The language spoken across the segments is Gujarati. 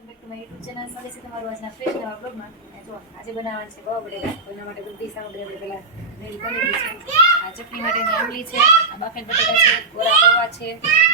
Welcome back to my YouTube channel. સ્વાગત છે તમારું આજના ફ્રેશ નવા બ્લોગમાં. જો આજે બનાવવાનું છે પૌવા બટેકા. એના માટે બધી સામગ્રી આપણે પહેલાં રેડી કરી લીધી છે. આ ચટણી માટેની આંબલી છે, આ બાફેલ બટેકા છે, કોરા પૌવા છે,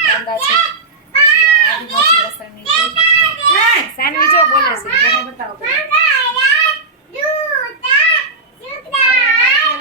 કાંદા છે, પછી આદુ મરચું લસણની સાનવી જો બોલે છે એને બતાવો પહેલાં.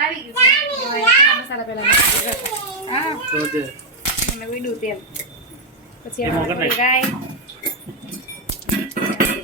આવી ગયું છે એમાં મસાલા પહેલાં હા અને વીડું તેલ, પછી એમાં થોડી રાઈ,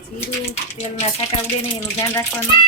જીરું, તેલમાં છાંટા ઉડે નહીં એનું ધ્યાન રાખવાનું.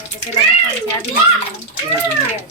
આપણે પહેલાં નાખવાનું છે આદુ મરચાંનું તેલ.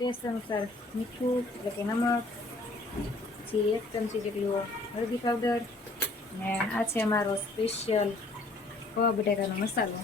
ટેસ્ટ અનુસાર મીઠું એટલે કે નમક, પછી 1 ચમચી જેટલું હળદી પાવડર, ને આ છે અમારો સ્પેશિયલ પૌવા બટેકાનો મસાલો.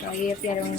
તો એ અત્યારે હું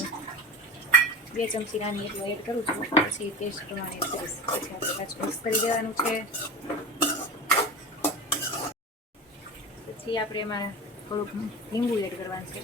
2 ચમચી નાની એટલો એડ કરું છું, પછી ટેસ્ટ પ્રમાણે એડ કરીશ. પછી આપણે પાછું મિક્સ કરી દેવાનું છે. પછી આપણે એમાં થોડુંક લીંબુ એડ કરવાનું છે.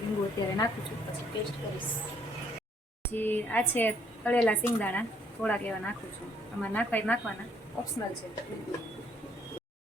લીંબુ અત્યારે નાખું છું, પછી ટેસ્ટ કરીશ. પછી આ છે તળેલા સિંગદાણા, થોડાક એવા નાખું છું. આમાં નાખવાના ઓપ્શનલ છે.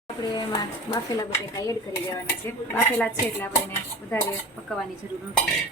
આપણે એમાં બાફેલા બટેકા એડ કરી દેવાના છે. બાફેલા છે એટલે આપણે એને વધારે પકાવવાની જરૂર નથી.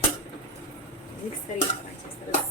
મિક્સ કરી નાખવાનું છે સરસ.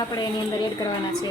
આપણે એની અંદર એડ કરવાના છે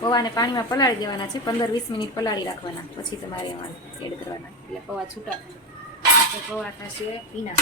પૌવાને પાણીમાં પલાળી દેવાના છે. 15-20 મિનિટ પલાળી રાખવાના, પછી તમારે એમાં એડ કરવાના એટલે પૌવા છૂટા થાય. પૌવા થશે ભીના,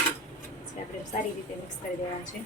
પછી આપણે સારી રીતે મિક્સ કરી દેવાનું છે.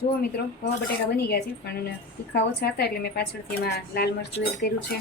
જુઓ મિત્રો, પૌવા બટેકા બની ગયા છે, પણ તીખા ઓછા હતા એટલે મેં પાછળથી એમાં લાલ મરચું એડ કર્યું છે,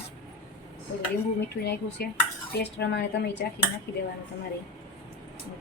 થોડું લીંબુ મીઠું નાખ્યું છે. ટેસ્ટ પ્રમાણે તમે ચાખીને નાખી દેવાનું તમારે.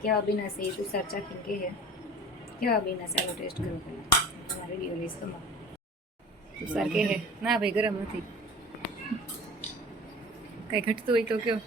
કેવા બીના છે એ તુષાર ચાખીને કહે કેવા બીના છે. ચાલો ટેસ્ટ કરો પહેલાં, તમારા વિડીયો લઈશ. તમારે તુષાર કહે ના ભાઈ ગરમ નથી. કાંઈ ઘટતું હોય તો કયો.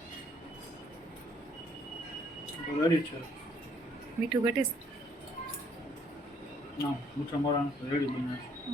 મીઠું ઘટે છે?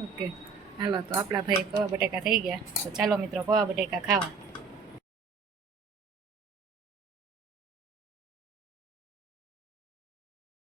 ઓકે હાલો, તો આપણા ભાઈ પૌવા બટેકા થઈ ગયા. તો ચાલો મિત્રો પૌવા બટેકા ખાવા.